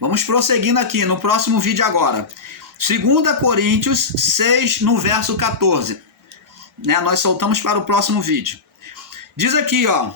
Vamos prosseguindo aqui no próximo vídeo agora. 2 Coríntios 6, no verso 14. Né? Nós soltamos para o próximo vídeo. Diz aqui, ó.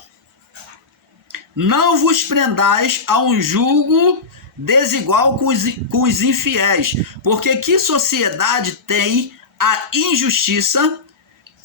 Não vos prendais a um julgo desigual com os infiéis, porque que sociedade tem a injustiça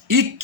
e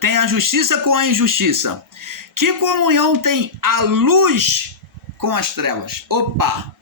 tem a justiça com a injustiça? Que comunhão tem a luz com as trevas? Opa!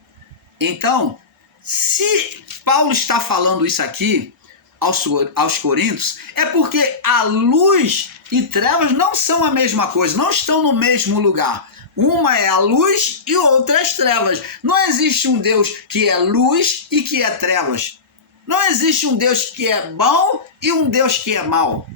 Então, se Paulo está falando isso aqui aos Coríntios, é porque a luz e trevas não são a mesma coisa, não estão no mesmo lugar. Uma é a luz e outra é as trevas. Não existe um Deus que é luz e que é trevas. Não existe um Deus que é bom e um Deus que é mau.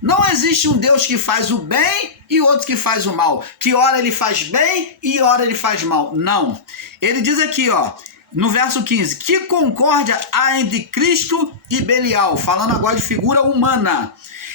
Não existe um Deus que faz o bem e outro que faz o mal. Que hora ele faz bem e hora ele faz mal. Não. Ele diz aqui, ó, no verso 15, que concórdia há entre Cristo e Belial, falando agora de figura humana.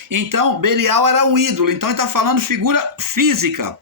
Então, Belial era um ídolo, então ele está falando figura física.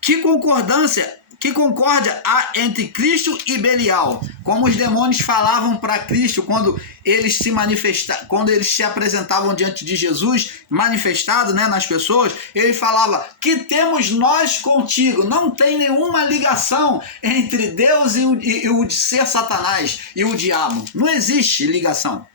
Que concórdia há entre Cristo e Belial? Como os demônios falavam para Cristo quando eles se apresentavam diante de Jesus, manifestado, né, nas pessoas, ele falava, que temos nós contigo? Não tem nenhuma ligação entre Deus e o de ser Satanás e o diabo. Não existe ligação.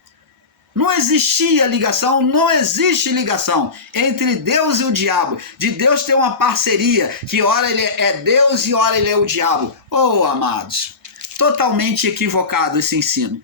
Não existia ligação, não existe ligação entre Deus e o diabo. De Deus ter uma parceria, que ora ele é Deus e ora ele é o diabo. Oh, amados, totalmente equivocado esse ensino.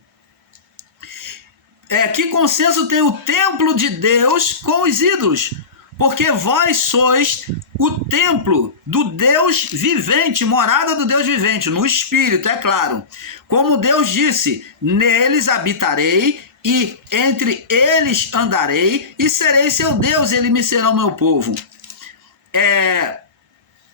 Que consenso tem o templo de Deus com os ídolos? Porque vós sois o templo do Deus vivente, morada do Deus vivente, no Espírito, é claro. Como Deus disse, neles habitarei, e entre eles andarei, e serei seu Deus, eles me serão meu povo.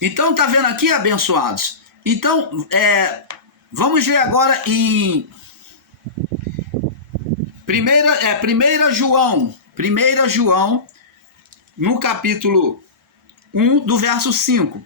Então, tá vendo aqui, abençoados? Então, vamos ver agora em 1 João, no capítulo 1, do verso 5.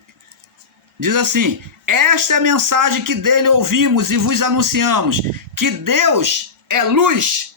Diz assim, esta é a mensagem que dele ouvimos e vos anunciamos, que Deus é luz.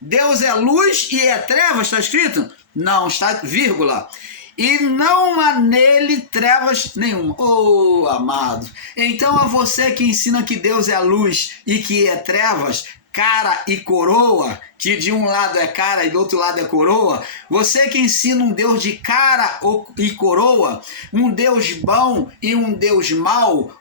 Deus é luz e é trevas, está escrito? Não, está vírgula. E não há nele trevas nenhuma. Oh, amado. Então a você que ensina que Deus é luz e que é trevas, cara e coroa, que de um lado é cara e do outro lado é coroa, você que ensina um Deus de cara e coroa, um Deus bom e um Deus mau,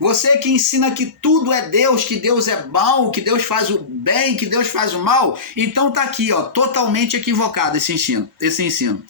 você que ensina que tudo é Deus, que Deus é bom, que Deus faz o bem, que Deus faz o mal, então tá aqui, ó, totalmente equivocado esse ensino.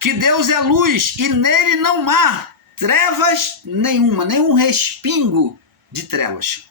Que Deus é luz e nele não há trevas nenhuma, nenhum respingo de trevas.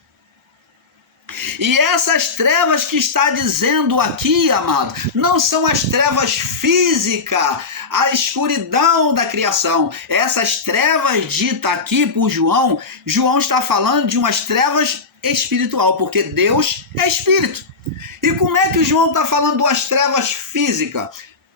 E essas trevas que está dizendo aqui, amado, não são as trevas físicas, a escuridão da criação. Essas trevas ditas aqui por João está falando de umas trevas espiritual, porque Deus é espírito. E como é que João está falando de umas trevas físicas?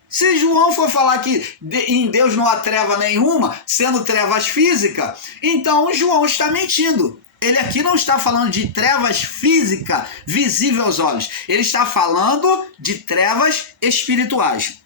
Se João for falar que em Deus não há treva nenhuma, sendo trevas físicas, então João está mentindo. Ele aqui não está falando de trevas físicas visíveis aos olhos. Ele está falando de trevas espirituais.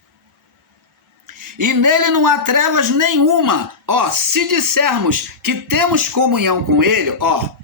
E nele não há trevas nenhuma. Ó, se dissermos que temos comunhão com ele, ó,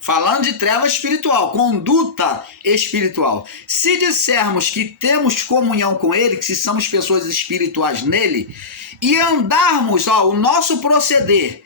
falando de treva espiritual, conduta espiritual. Se dissermos que temos comunhão com ele, que se somos pessoas espirituais nele, e andarmos, ó, o nosso proceder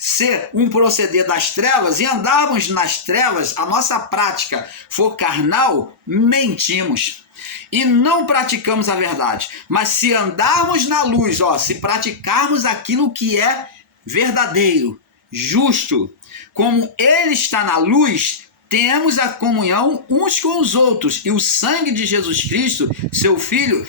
ser um proceder das trevas e andarmos nas trevas, a nossa prática for carnal, mentimos e não praticamos a verdade. Mas se andarmos na luz, ó, se praticarmos aquilo que é verdadeiro, justo, como ele está na luz, temos a comunhão uns com os outros, e o sangue de Jesus Cristo, seu Filho,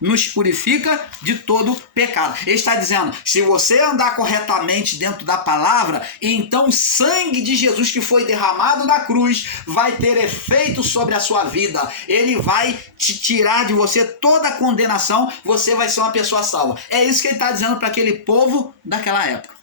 nos purifica de todo pecado. Ele está dizendo, se você andar corretamente dentro da palavra, então o sangue de Jesus que foi derramado na cruz vai ter efeito sobre a sua vida. Ele vai te tirar de você toda a condenação, você vai ser uma pessoa salva. É isso que ele está dizendo para aquele povo daquela época.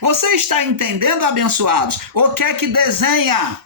Você está entendendo, abençoados? Ou quer que desenha?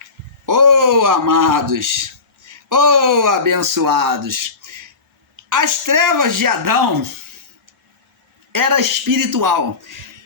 Oh, amados! Oh, abençoados! As trevas de Adão era espiritual.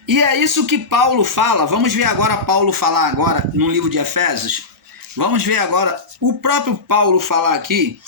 E é isso que Paulo fala. Vamos ver agora Paulo falar agora no livro de Efésios. Vamos ver agora o próprio Paulo falar aqui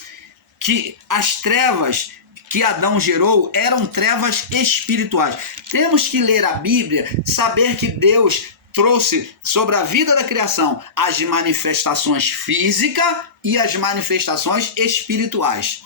que as trevas que Adão gerou eram trevas espirituais. Temos que ler a Bíblia, saber que Deus trouxe sobre a vida da criação as manifestações físicas e as manifestações espirituais.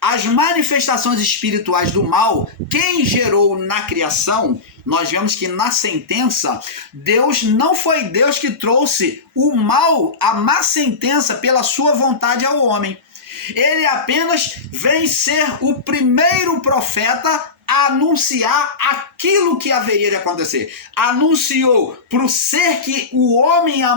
As manifestações espirituais do mal, quem gerou na criação, nós vemos que na sentença, Deus não foi Deus que trouxe o mal, a má sentença pela sua vontade ao homem. Ele apenas vem ser o primeiro profeta a anunciar aquilo que haveria de acontecer. Anunciou para o ser que o homem e a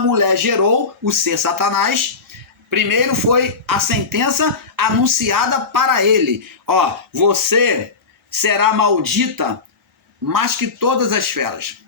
mulher gerou, o ser Satanás. Primeiro foi a sentença anunciada para ele. Ó, você será maldita mais que todas as feras.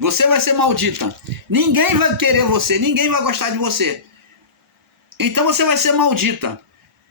Você vai ser maldita. Ninguém vai querer você, ninguém vai gostar de você. Então você vai ser maldita.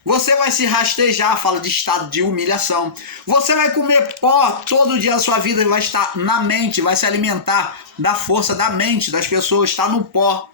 Você vai se rastejar, fala de estado de humilhação. Você vai comer pó todo dia da sua vida e vai estar na mente, vai se alimentar da força da mente das pessoas, está no pó.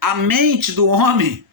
A mente do homem,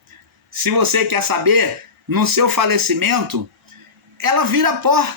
se você quer saber, no seu falecimento, ela vira pó.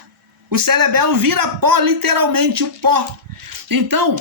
O cerebelo vira pó, literalmente o pó. Então,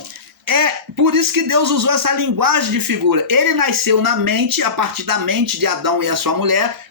é por isso que Deus usou essa linguagem de figura. Ele nasceu na mente, a partir da mente de Adão e a sua mulher,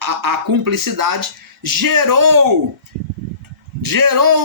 a cumplicidade, gerou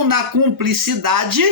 na cumplicidade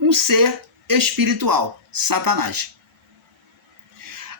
um ser espiritual, Satanás.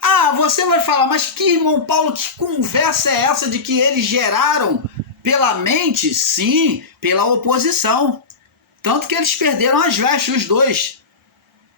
Ah, você vai falar, mas que irmão Paulo, que conversa é essa de que eles geraram pela mente? Sim, pela oposição. Tanto que eles perderam as vestes, os dois.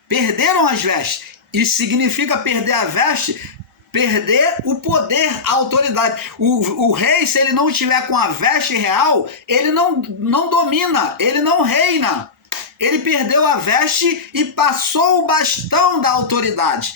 Perderam as vestes. Isso significa perder a veste, perder o poder, a autoridade. O rei, se ele não estiver com a veste real, ele não domina, ele não reina. Ele perdeu a veste e passou o bastão da autoridade.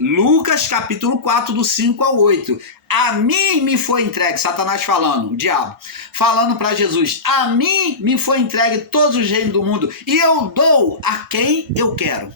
Lucas capítulo 4, do 5 ao 8. A mim me foi entregue, Satanás falando, o diabo, falando para Jesus, a mim me foi entregue todos os reinos do mundo e eu dou a quem eu quero.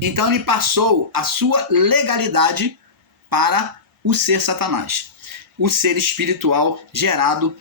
Então ele passou a sua legalidade para o ser Satanás, o ser espiritual gerado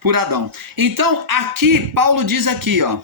por Adão. Então aqui, Paulo diz aqui, ó,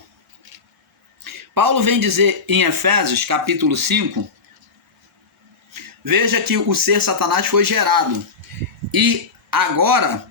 Paulo vem dizer em Efésios capítulo 5, veja que o ser Satanás foi gerado. E agora,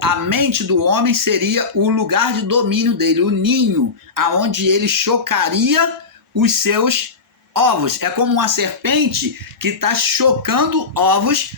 a mente do homem seria o lugar de domínio dele, o ninho, aonde ele chocaria os seus ovos. É como uma serpente que está chocando ovos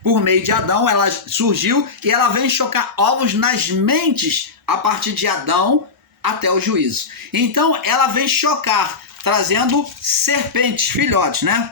por meio de Adão. Ela surgiu e ela vem chocar ovos nas mentes a partir de Adão até o juízo. Então, ela vem chocar, trazendo serpentes, filhotes, né?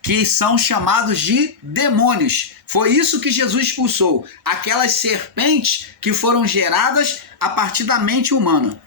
Que são chamados de demônios. Foi isso que Jesus expulsou. Aquelas serpentes que foram geradas a partir da mente humana.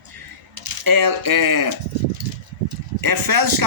Efésios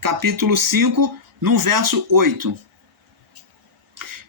capítulo 5, no verso 8.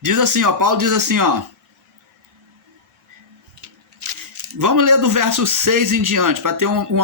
Diz assim, ó, Paulo diz assim, ó. Vamos ler do verso 6 em diante, para ter um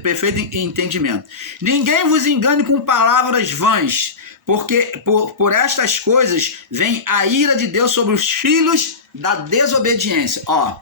perfeito entendimento. Ninguém vos engane com palavras vãs, porque por estas coisas vem a ira de Deus sobre os filhos da desobediência. Ó,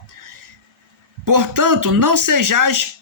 portanto, não sejais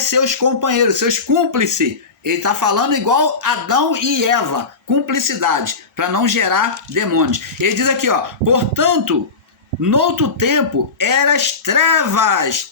seus companheiros, seus cúmplices. Ele está falando igual Adão e Eva, cumplicidade, para não gerar demônios. Ele diz aqui, ó, portanto, noutro tempo, eras trevas.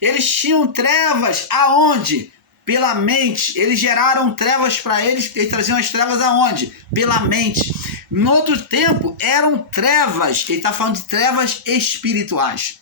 Eles tinham trevas aonde? Pela mente. Eles geraram trevas para eles traziam as trevas aonde? Pela mente. Noutro tempo, eram trevas. Ele está falando de trevas espirituais.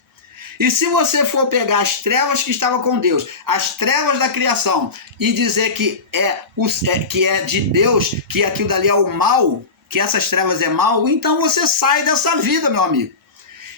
E se você for pegar as trevas que estavam com Deus, as trevas da criação, e dizer que é de Deus, que aquilo dali é o mal, que essas trevas é mal, então você sai dessa vida, meu amigo.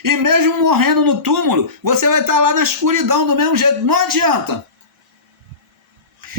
E mesmo morrendo no túmulo, você vai estar lá na escuridão do mesmo jeito. Não adianta.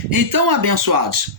Então, abençoados,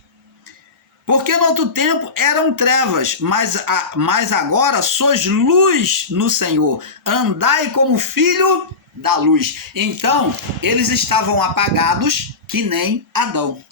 porque no outro tempo eram trevas, mas agora sois luz no Senhor. Andai como filho da luz. Então, eles estavam apagados que nem Adão.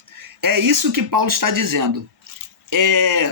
É isso que Paulo está dizendo.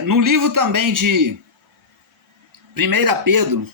No livro também de 1 Pedro,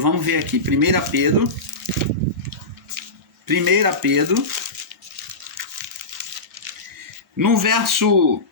vamos ver aqui, 1 Pedro, no verso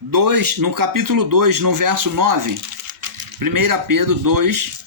2, no capítulo 2, no verso 9, 1 Pedro 2,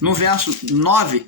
no verso 9,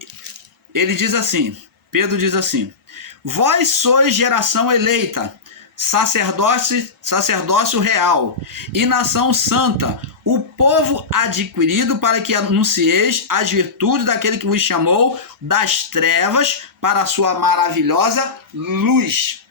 ele diz assim, Pedro diz assim, vós sois geração eleita, sacerdócio real e nação santa, o povo adquirido para que anuncieis as virtudes daquele que vos chamou das trevas para a sua maravilhosa luz.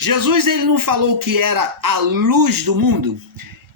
Jesus, ele não falou que era a luz do mundo?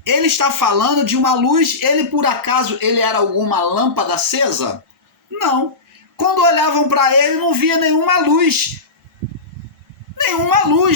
Ele está falando de uma luz. Ele, por acaso, ele era alguma lâmpada acesa? Não. Quando olhavam para ele, não via nenhuma luz,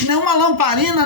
nenhuma lamparina,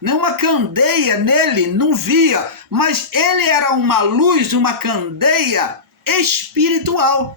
nenhuma candeia nele, não via. Mas ele era uma luz, uma candeia espiritual.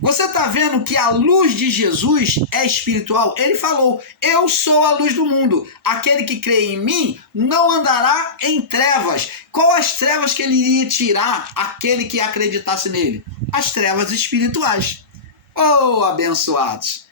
Você está vendo que a luz de Jesus é espiritual? Ele falou, eu sou a luz do mundo. Aquele que crê em mim não andará em trevas. Qual as trevas que ele iria tirar aquele que acreditasse nele? As trevas espirituais. Oh, abençoados!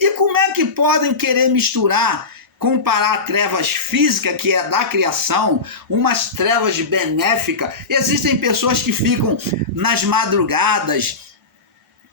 E como é que podem querer misturar, comparar a trevas física, que é da criação, umas trevas benéficas? Existem pessoas que ficam nas madrugadas.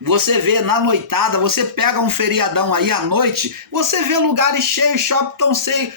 Você vê na noitada, você pega um feriadão aí à noite, você vê lugares cheios, shopping tão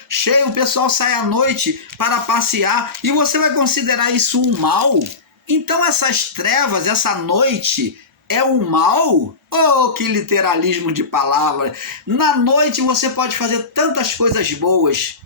cheio, o pessoal sai à noite para passear, e você vai considerar isso um mal? Então essas trevas, essa noite, é o mal? Oh, que literalismo de palavra! Na noite você pode fazer tantas coisas boas.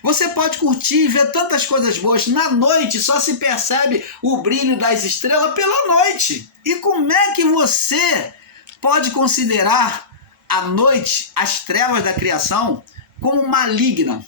Você pode curtir e ver tantas coisas boas. Na noite só se percebe o brilho das estrelas pela noite. E como é que você pode considerar a noite, as trevas da criação, como maligna?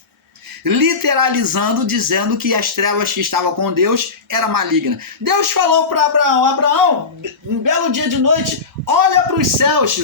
Literalizando, dizendo que as trevas que estavam com Deus era maligna. Deus falou para Abraão, Abraão, um belo dia de noite, olha para os céus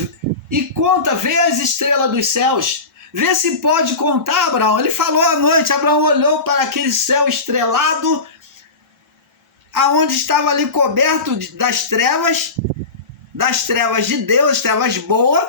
e conta, vê as estrelas dos céus. Vê se pode contar, Abraão. Ele falou à noite, Abraão olhou para aquele céu estrelado, aonde estava ali coberto das trevas de Deus, as trevas boas,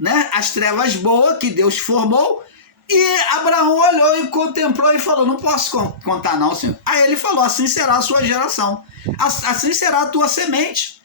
né? As trevas boas que Deus formou. E Abraão olhou e contemplou e falou, não posso contar não, Senhor. Aí ele falou, assim será a sua geração, assim será a tua semente,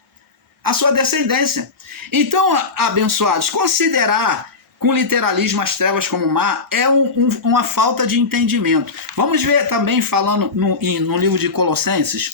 a sua descendência. Então, abençoados, considerar com literalismo as trevas como má é uma falta de entendimento. Vamos ver também falando no livro de Colossenses.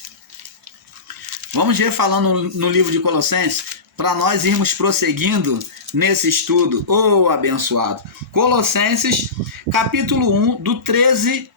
Vamos ver falando no livro de Colossenses, para nós irmos prosseguindo nesse estudo. Oh, abençoado! Colossenses, capítulo 1, do 13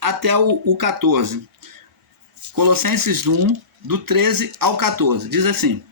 até o 14. Colossenses 1, do 13 ao 14. Diz assim,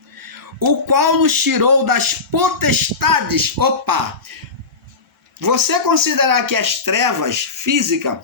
o qual nos tirou das potestades. Opa! Você considerar que as trevas físicas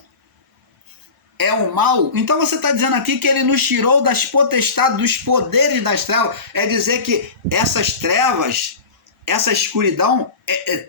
é o mal, então você está dizendo aqui que ele nos tirou das potestades, dos poderes das trevas. É dizer que essas trevas, essa escuridão,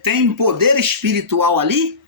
tem poder espiritual ali?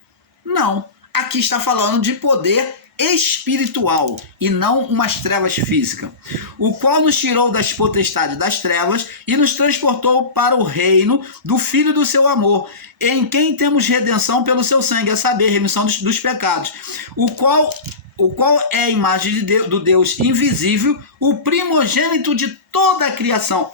Não. Aqui está falando de poder espiritual e não umas trevas físicas. O qual nos tirou das potestades das trevas e nos transportou para o reino do Filho do seu amor, em quem temos redenção pelo seu sangue, a saber, remissão dos pecados, o qual é a imagem do Deus invisível, o primogênito de toda a criação.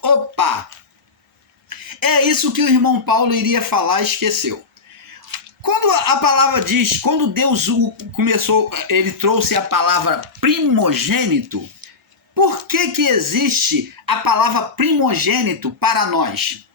Opa! É isso que o irmão Paulo iria falar e esqueceu. Quando a palavra diz, quando Deus começou, ele trouxe a palavra primogênito, por que existe a palavra primogênito para nós?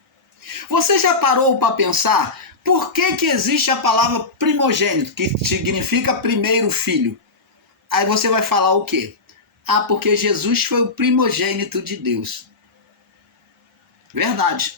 Você já parou para pensar por que existe a palavra primogênito, que significa primeiro filho? Aí você vai falar o quê? Ah, porque Jesus foi o primogênito de Deus. Verdade.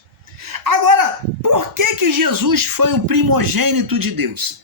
Agora, por que Jesus foi o primogênito de Deus?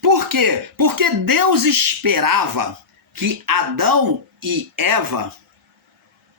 Por quê? Porque Deus esperava que Adão e Eva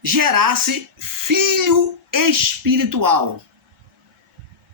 gerasse filho espiritual.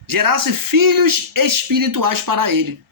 Gerasse filhos espirituais para ele.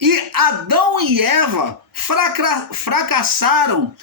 E Adão e Eva fracassaram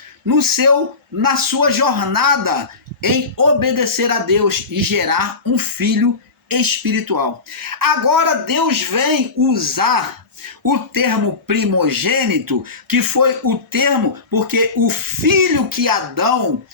na sua jornada em obedecer a Deus e gerar um filho espiritual. Agora Deus vem usar o termo primogênito, que foi o termo porque o filho que Adão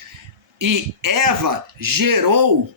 e Eva gerou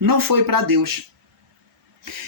não foi para Deus.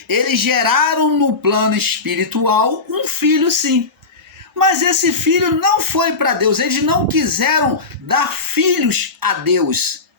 Eles geraram no plano espiritual um filho, sim. Mas esse filho não foi para Deus. Eles não quiseram dar filhos a Deus.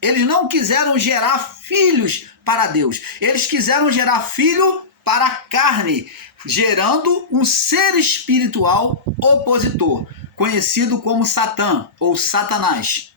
Eles não quiseram gerar filhos para Deus. Eles quiseram gerar filho para a carne, gerando um ser espiritual opositor, conhecido como Satã ou Satanás.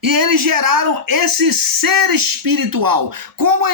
E eles geraram esse ser espiritual. Como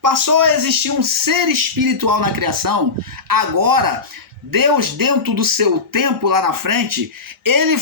passou a existir um ser espiritual na criação, agora Deus, dentro do seu tempo lá na frente, ele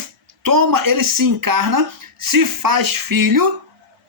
se encarna, se faz filho,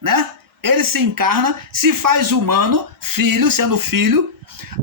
né? Ele se encarna, se faz humano, filho, sendo filho.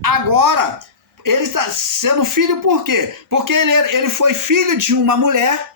Agora, ele está sendo filho por quê? Porque ele foi filho de uma mulher,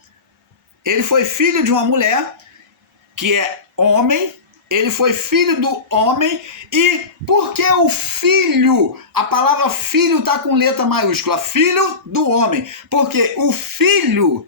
que é homem, ele foi filho do homem, e porque o filho, a palavra filho está com letra maiúscula, filho do homem, porque o filho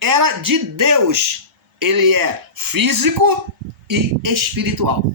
era de Deus, ele é físico e espiritual.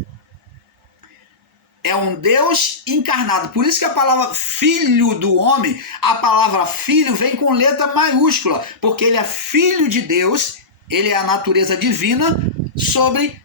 É um Deus encarnado, por isso que a palavra filho do homem, a palavra filho vem com letra maiúscula, porque ele é filho de Deus, ele é a natureza divina sobre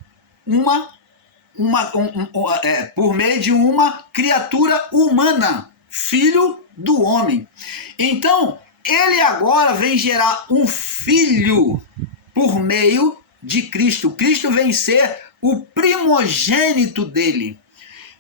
por meio de uma criatura humana, filho do homem. Então, ele agora vem gerar um filho por meio de Cristo. Cristo vem ser o primogênito dele.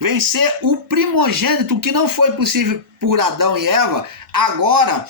Vem ser o primogênito que não foi possível por Adão e Eva, agora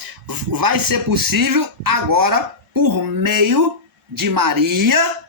vai ser possível agora por meio de Maria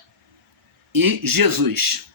e Jesus.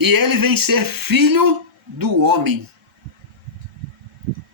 E ele vem ser filho do homem.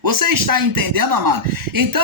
Você está entendendo, amado? Então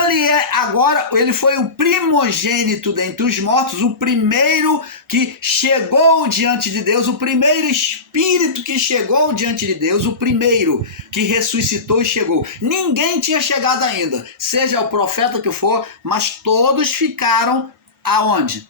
ele foi o primogênito dentre os mortos, o primeiro que chegou diante de Deus, o primeiro espírito que chegou diante de Deus, o primeiro que ressuscitou e chegou. Ninguém tinha chegado ainda, seja o profeta que for, mas todos ficaram aonde?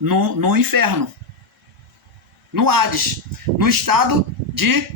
No inferno. No Hades, no estado de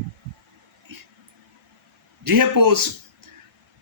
repouso.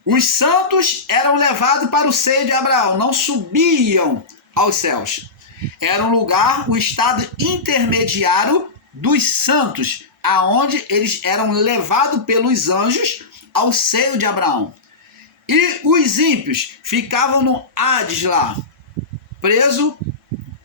Os santos eram levados para o seio de Abraão, não subiam aos céus. Era um lugar, o estado intermediário dos santos, aonde eles eram levados pelos anjos ao seio de Abraão. E os ímpios ficavam no Hades lá, preso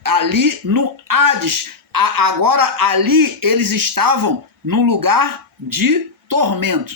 ali no Hades. Agora ali eles estavam no lugar de tormento.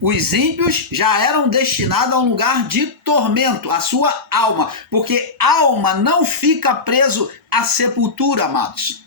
Os ímpios já eram destinados a um lugar de tormento, a sua alma, porque alma não fica preso à sepultura, amados.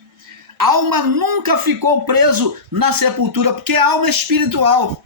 Alma nunca ficou preso na sepultura, porque a alma é espiritual.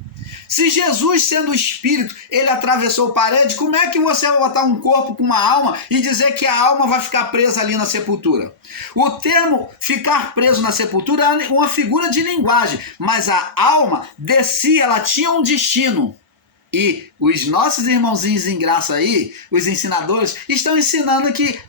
Se Jesus, sendo espírito, ele atravessou parede, como é que você vai botar um corpo com uma alma e dizer que a alma vai ficar presa ali na sepultura? O termo ficar preso na sepultura é uma figura de linguagem, mas a alma descia, ela tinha um destino. E os nossos irmãozinhos em graça aí, os ensinadores, estão ensinando que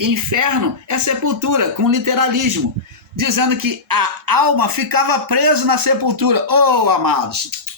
inferno é sepultura, com literalismo, dizendo que a alma ficava presa na sepultura. Oh, amados!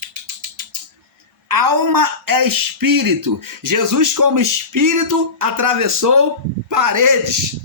Alma é espírito. Jesus, como espírito, atravessou paredes.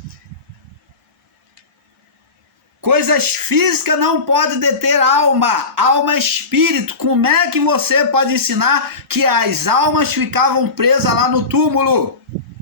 Coisas físicas não podem deter alma. Alma é espírito. Como é que você pode ensinar que as almas ficavam presas lá no túmulo?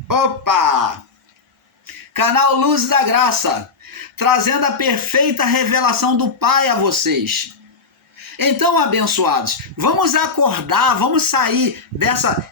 Opa! Canal Luz da Graça, trazendo a perfeita revelação do Pai a vocês. Então, abençoados, vamos acordar, vamos sair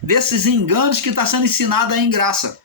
desses enganos que está sendo ensinado aí em graça.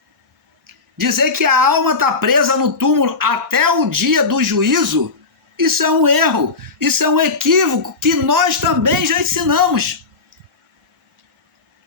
Dizer que a alma está presa no túmulo até o dia do juízo, isso é um erro, isso é um equívoco que nós também já ensinamos.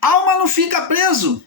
A alma não fica preso.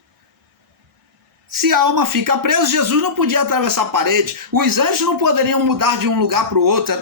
Se a alma fica presa, Jesus não podia atravessar a parede, os anjos não poderiam mudar de um lugar para o outro.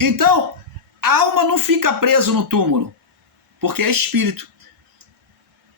Então, a alma não fica presa no túmulo, porque é espírito.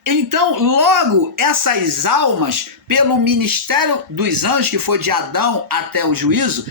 Então, logo, essas almas, pelo ministério dos anjos, que foi de Adão até o juízo,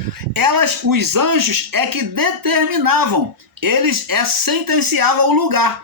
os anjos é que determinavam, eles sentenciavam o lugar.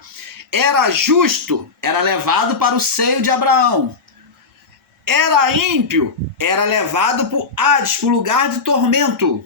Era justo, era levado para o seio de Abraão. Era ímpio, era levado para o Hades, para o lugar de tormento,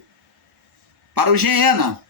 para o Geena.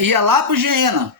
Ia lá para o Geena.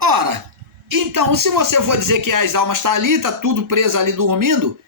Ora, então, se você for dizer que as almas estão ali, está tudo preso ali dormindo,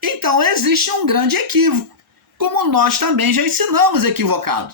então existe um grande equívoco, como nós também já ensinamos equivocado.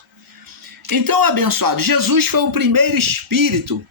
Então, abençoado, Jesus foi o primeiro espírito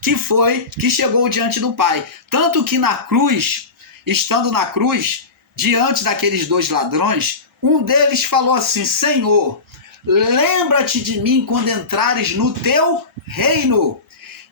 que chegou diante do Pai. Tanto que na cruz, estando na cruz, diante daqueles dois ladrões, um deles falou assim: Senhor, lembra-te de mim quando entrares no teu reino.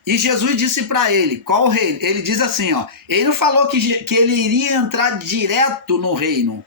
E Jesus disse para ele, qual reino? Ele diz assim, ó, ele não falou que ele iria entrar direto no reino.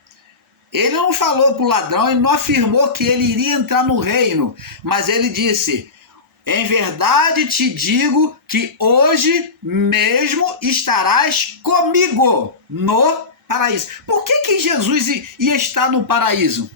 Ele não falou para o ladrão, ele não afirmou que ele iria entrar no reino, mas ele disse: em verdade te digo que hoje mesmo estarás comigo no paraíso. Por que Jesus ia estar no paraíso?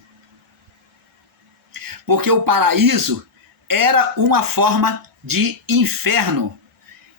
Porque o paraíso era uma forma de inferno.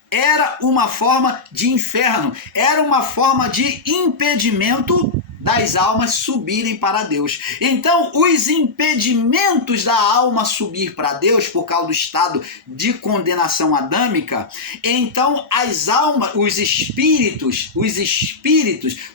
Era uma forma de inferno. Era uma forma de impedimento das almas subirem para Deus. Então, os impedimentos da alma subir para Deus, por causa do estado de condenação adâmica, então as almas, os espíritos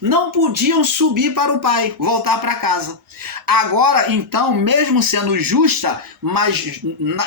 não podiam subir para o Pai, voltar para casa. Agora, então, mesmo sendo justa, mas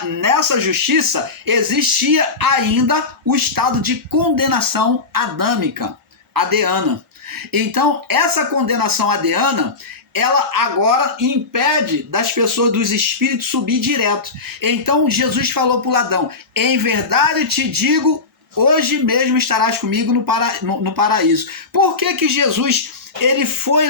nessa justiça existia ainda o estado de condenação adâmica, adeana. Então, essa condenação adeana, ela agora impede das pessoas, dos espíritos, subir direto. Então, Jesus falou para o ladrão: em verdade te digo, hoje mesmo estarás comigo no paraíso. Por que Jesus, ele foi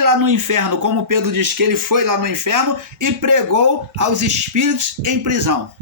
lá no inferno, como Pedro diz que ele foi lá no inferno e pregou aos espíritos em prisão?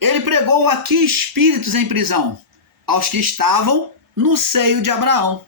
Ele pregou a que espíritos em prisão? Aos que estavam no seio de Abraão,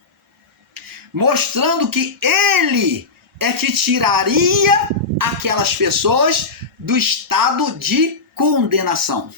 mostrando que ele é que tiraria aquelas pessoas do estado de condenação.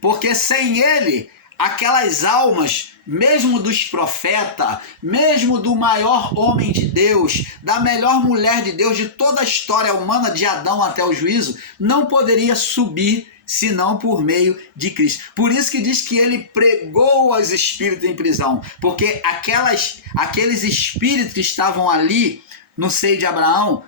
Porque sem ele, aquelas almas, mesmo dos profetas, mesmo do maior homem de Deus, da melhor mulher de Deus, de toda a história humana, de Adão até o juízo, não poderia subir senão por meio de Cristo. Por isso que diz que ele pregou aos espíritos em prisão, porque aqueles espíritos que estavam ali no seio de Abraão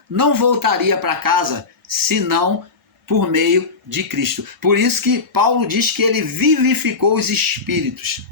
não voltaria para casa senão por meio de Cristo. Por isso que Paulo diz que ele vivificou os espíritos.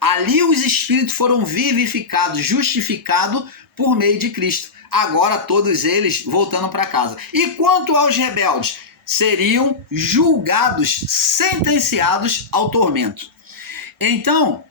Ali os espíritos foram vivificados, justificados por meio de Cristo. Agora todos eles voltando para casa. E quanto aos rebeldes, seriam julgados, sentenciados ao tormento. Então,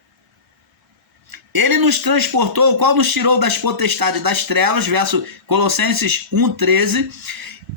ele nos transportou, o qual nos tirou das potestades das trevas, verso Colossenses 1,13,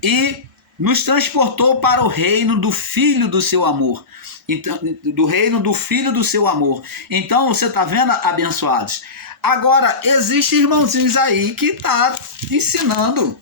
e nos transportou para o reino do Filho do seu amor. Então, do reino do Filho do seu amor. Então, você está vendo, abençoados? Agora, existem irmãozinhos aí que estão ensinando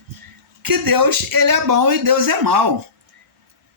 que Deus, ele é bom e Deus é mau.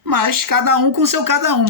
Mas cada um com seu cada um.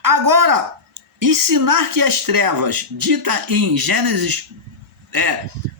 Agora, ensinar que as trevas, dita em Gênesis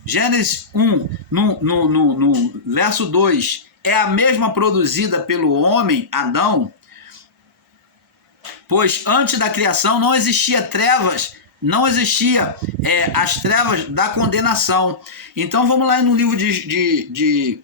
Gênesis 1, no verso 2, é a mesma produzida pelo homem, Adão, pois antes da criação não existia trevas, não existia as trevas da condenação. Então vamos lá no livro de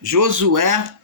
Josué,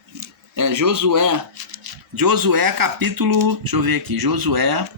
Josué capítulo, deixa eu ver aqui, Josué,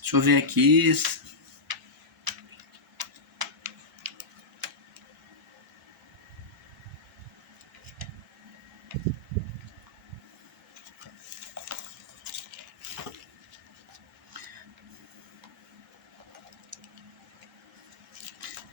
deixa eu ver aqui,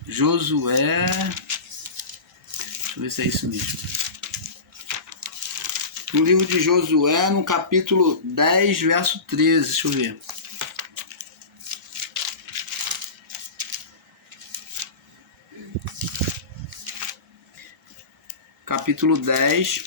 Josué, deixa eu ver se é isso mesmo. No livro de Josué, no capítulo 10, verso 13, deixa eu ver. Capítulo 10,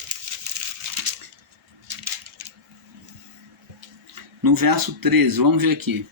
no verso 13, vamos ver aqui.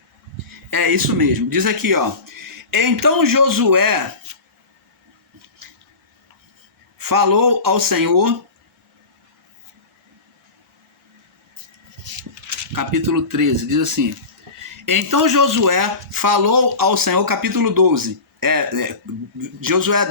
É isso mesmo, diz aqui, ó. Então Josué falou ao Senhor, capítulo 13, diz assim. Então Josué falou ao Senhor, capítulo 12, Josué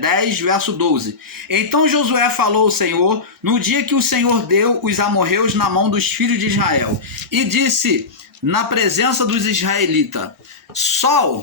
10, verso 12. Então Josué falou ao Senhor no dia que o Senhor deu os amorreus na mão dos filhos de Israel, e disse na presença dos israelitas: Sol,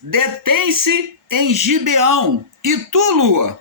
detém-se em Gibeão, e tu, lua,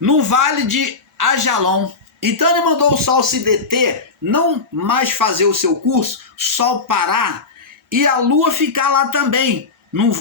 no vale de Ajalon. Então ele mandou o sol se deter, não mais fazer o seu curso, sol parar, e a lua ficar lá também, no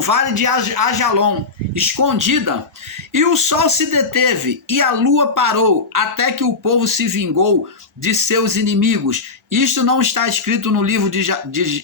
vale de Ajalon, escondida. E o sol se deteve, e a lua parou, até que o povo se vingou de seus inimigos. Isto não está escrito no livro de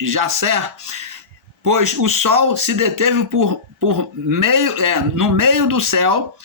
Jacer, pois o sol se deteve no meio do céu,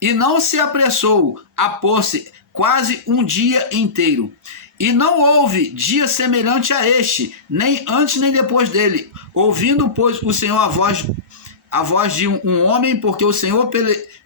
e não se apressou a pôr-se quase um dia inteiro. E não houve dia semelhante a este, nem antes nem depois dele, ouvindo, pois, o Senhor a voz de um homem, porque o Senhor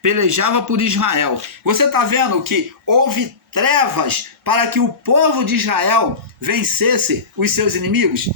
pelejava por Israel. Você está vendo que houve trevas para que o povo de Israel vencesse os seus inimigos?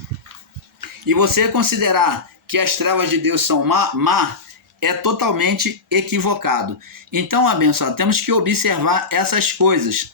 E você considerar que as trevas de Deus são má, é totalmente equivocado. Então, abençoado, temos que observar essas coisas.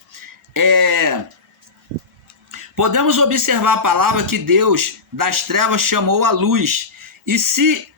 Podemos observar a palavra que Deus das trevas chamou a luz. E se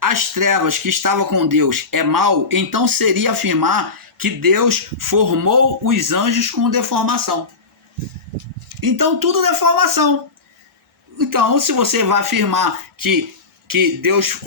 as trevas que estavam com Deus é mal, então seria afirmar que Deus formou os anjos com deformação. Então, tudo deformação. Então, se você vai afirmar que Deus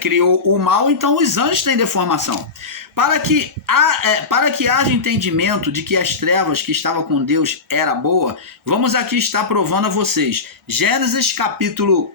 criou o mal, então os anjos têm deformação. Para que haja entendimento de que as trevas que estavam com Deus era boa, vamos aqui estar provando a vocês. Gênesis capítulo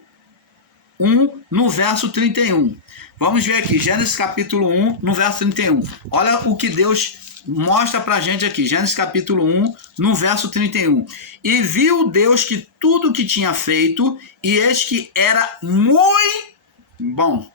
1, no verso 31. Vamos ver aqui, Gênesis capítulo 1, no verso 31. Olha o que Deus mostra pra gente aqui, Gênesis capítulo 1, no verso 31. E viu Deus que tudo que tinha feito, e eis que era muito bom.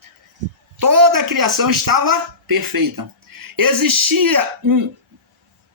Toda a criação estava perfeita. Existia um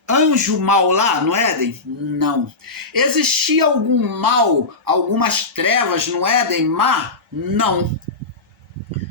anjo mau lá no Éden? Não. Existia algum mal, algumas trevas no Éden má? Não.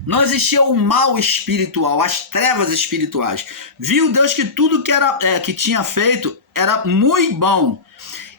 Não existia o mal espiritual, as trevas espirituais. Viu Deus que tudo que tinha feito era muito bom.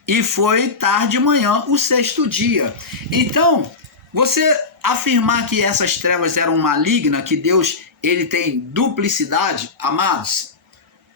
E foi tarde de manhã, o sexto dia. Então, você afirmar que essas trevas eram malignas, que Deus ele tem duplicidade, amados?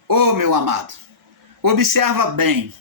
Ô meu amado, observa bem.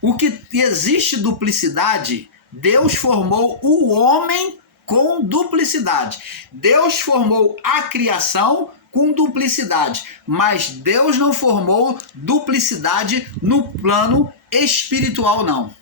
O que existe duplicidade, Deus formou o homem com duplicidade. Deus formou a criação com duplicidade, mas Deus não formou duplicidade no plano espiritual, não.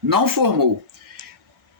Não formou.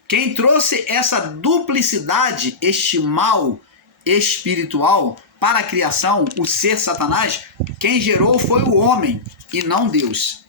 Quem trouxe essa duplicidade, este mal espiritual para a criação, o ser Satanás, quem gerou foi o homem e não Deus.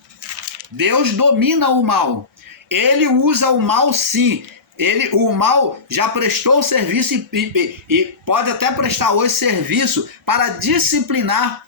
Deus domina o mal. Ele usa o mal, sim, O mal já prestou serviço e pode até prestar hoje serviço para disciplinar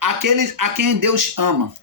aqueles a quem Deus ama.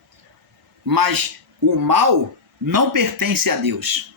Mas o mal não pertence a Deus.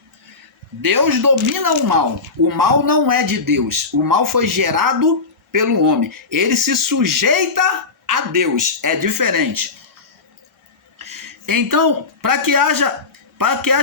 Deus domina o mal. O mal não é de Deus. O mal foi gerado pelo homem. Ele se sujeita a Deus. É diferente. Então, para que haja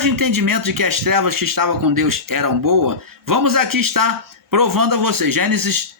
entendimento de que as trevas que estavam com Deus eram boas, vamos aqui estar provando a vocês. Gênesis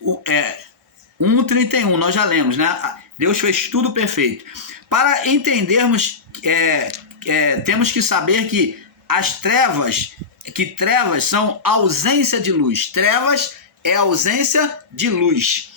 1:31, nós já lemos, né? Deus fez tudo perfeito. Para entendermos, temos que saber que trevas são ausência de luz. Trevas é ausência de luz.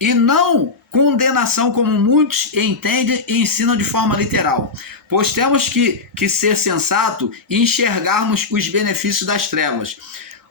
E não condenação, como muitos entendem e ensinam de forma literal. Pois temos que ser sensato e enxergarmos os benefícios das trevas.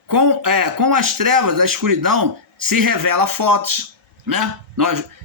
Com as trevas, a escuridão se revela fotos, né?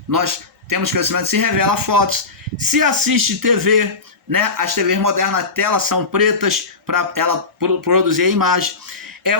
Nós temos conhecimento, se revela fotos. Se assiste TV, né? As TVs modernas, as telas são pretas para ela produzir a imagem.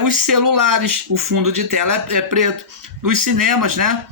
Os celulares, o fundo de tela é preto. Os cinemas, né?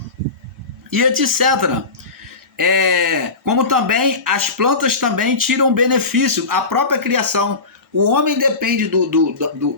E etc. Como também as plantas também tiram benefício, a própria criação. O homem depende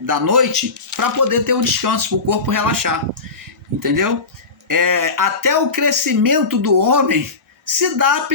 da noite para poder ter o descanso, para o corpo relaxar. Entendeu? Até o crescimento do homem se dá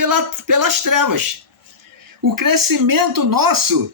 pelas trevas. O crescimento nosso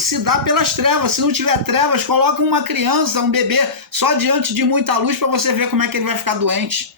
se dá pelas trevas. Se não tiver trevas, coloca uma criança, um bebê, só diante de muita luz para você ver como é que ele vai ficar doente.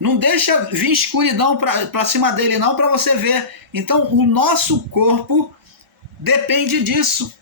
Não deixa vir escuridão para cima dele não, para você ver. Então, o nosso corpo depende disso.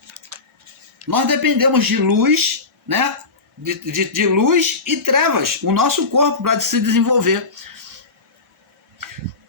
Nós dependemos de luz, né? De luz e trevas. O nosso corpo para se desenvolver.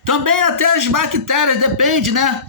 Também até as bactérias depende, né?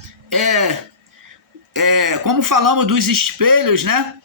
Como falamos dos espelhos, né?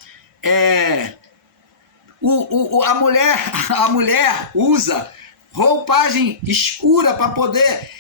A mulher usa roupagem escura para poder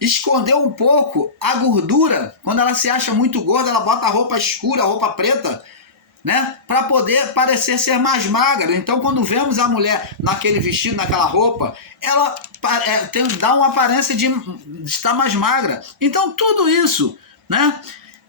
esconder um pouco a gordura. Quando ela se acha muito gorda, ela bota a roupa escura, a roupa preta, né? Para poder parecer ser mais magra. Então, quando vemos a mulher naquele vestido, naquela roupa, ela dá uma aparência de estar mais magra. Então, tudo isso, né?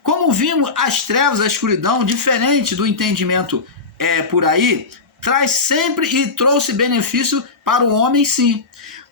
Como vimos, as trevas, a escuridão, diferente do entendimento por aí, traz sempre e trouxe benefício para o homem, sim.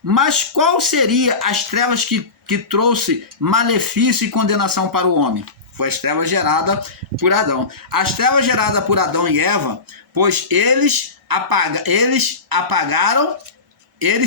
Mas qual seria as trevas que trouxe malefício e condenação para o homem? Foi as trevas geradas por Adão. As trevas geradas por Adão e Eva, pois eles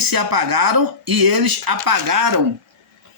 se apagaram e eles apagaram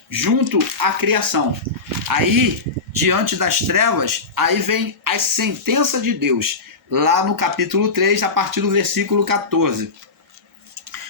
junto à criação. Aí, diante das trevas, aí vem a sentença de Deus. Lá no capítulo 3, a partir do versículo 14.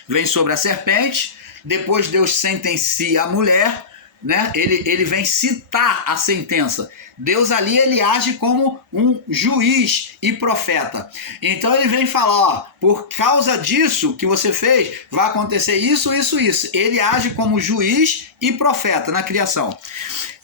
Vem sobre a serpente, depois Deus sentencia a mulher, né? Ele vem citar a sentença. Deus ali, ele age como um juiz e profeta. Então ele vem falar, ó, por causa disso que você fez, vai acontecer isso, isso, isso. Ele age como juiz e profeta na criação.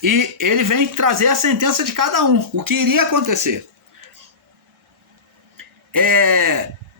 E ele vem trazer a sentença de cada um, o que iria acontecer.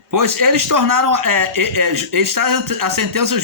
Pois eles tornaram, eles trazem a sentença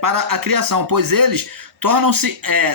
para a criação, pois eles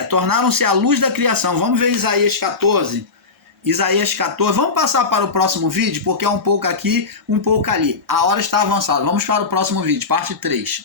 tornaram-se a luz da criação. Vamos ver Isaías 14. Isaías 14. Vamos passar para o próximo vídeo, porque é um pouco aqui, um pouco ali. A hora está avançada. Vamos para o próximo vídeo, parte 3.